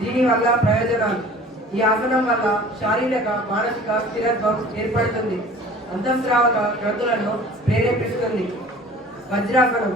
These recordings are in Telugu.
దీనివల్ల ప్రయోజనాలు: ఈ ఆసనం వల్ల శారీరక మానసిక స్థిరత్వం ఏర్పడుతుంది. అంతఃస్రావక గ్రంథులను ప్రేరేపిస్తుంది. వజ్రాసనం.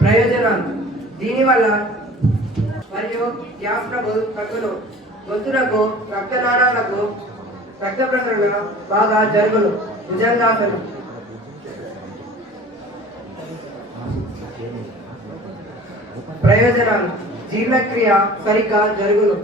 ప్రయోజనాలు: దీనివల్ల మరియు గ్యాస్ ట్రబుల్ తగ్గును. గొంతులకు రక్తనాళాలకు రక్త ప్రసరణ బాగా జరుగును. భుజంగాసనం. ప్రయోజనాలు: జీర్ణక్రియ సరిగ్గా జరుగును.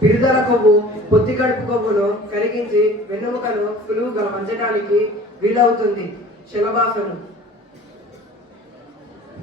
పిరుదల కొవ్వు పొత్తి కడుపు కొవ్వును కరిగించి వెన్నెముకను సులువుగా వంచడానికి వీలవుతుంది. శలభాసనం.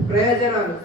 ప్రయోజనాలు: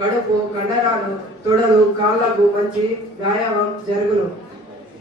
కడుపు కండరాలు తొడలు కాళ్లకు మంచి వ్యాయామం జరుగును.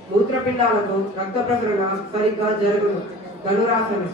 మూత్రపిండాలకు రక్త ప్రసరణ సరిగ్గా జరుగును. ధనురాసనం.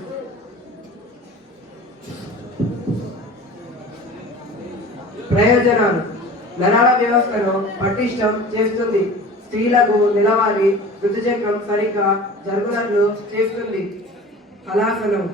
ప్రయోజనాలు: నరాల వ్యవస్థను పటిష్టం చేస్తుంది. స్త్రీలకు నెలవారీ ఋతుచక్రం సరిగ్గా జరుగునట్లు చేస్తుంది. హలాసనం.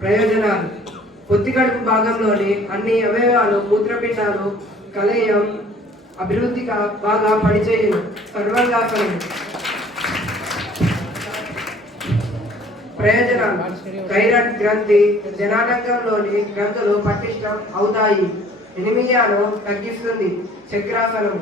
ప్రయోజనాలు: పొత్తి కడుపు భాగంలోని అన్ని అవయవాలు మూత్రపిండాలు కలయం అభివృద్ధిగా బాగా పనిచేయును. సర్వాంగాసనం. ప్రయోజనాలు: థైరాయిడ్ గ్రంథి జనానంగంలోని గ్రంథులు పటిష్టం అవుతాయి. ఎనిమియాను తగ్గిస్తుంది. చక్రాసనం.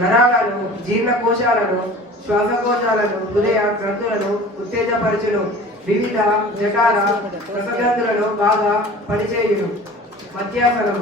నరాలను జీర్ణకోశాలను శ్వాసకోశాలను హృదయ గ్రంథులను ఉత్తేజపరచును. వివిధ జఠర రసగ్రంథులను బాగా పనిచేయును. మధ్యాసనం.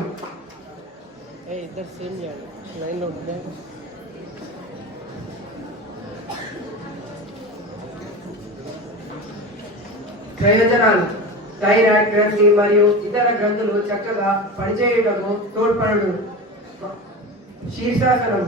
ప్రయోజనాలు: థైరాయిడ్ గ్రంథి మరియు ఇతర గ్రంథులు చక్కగా పనిచేయుటకు తోడ్పడును. శీర్షాసనం.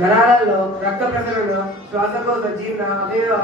నరాలలో రక్త ప్రసరణ శ్వాసకోశ జీర్ణ అవయవ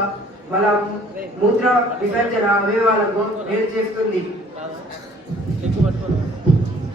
బలం మూత్ర విసర్జన అవయవాలకు మేలు చేస్తుంది.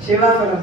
శివాసనం.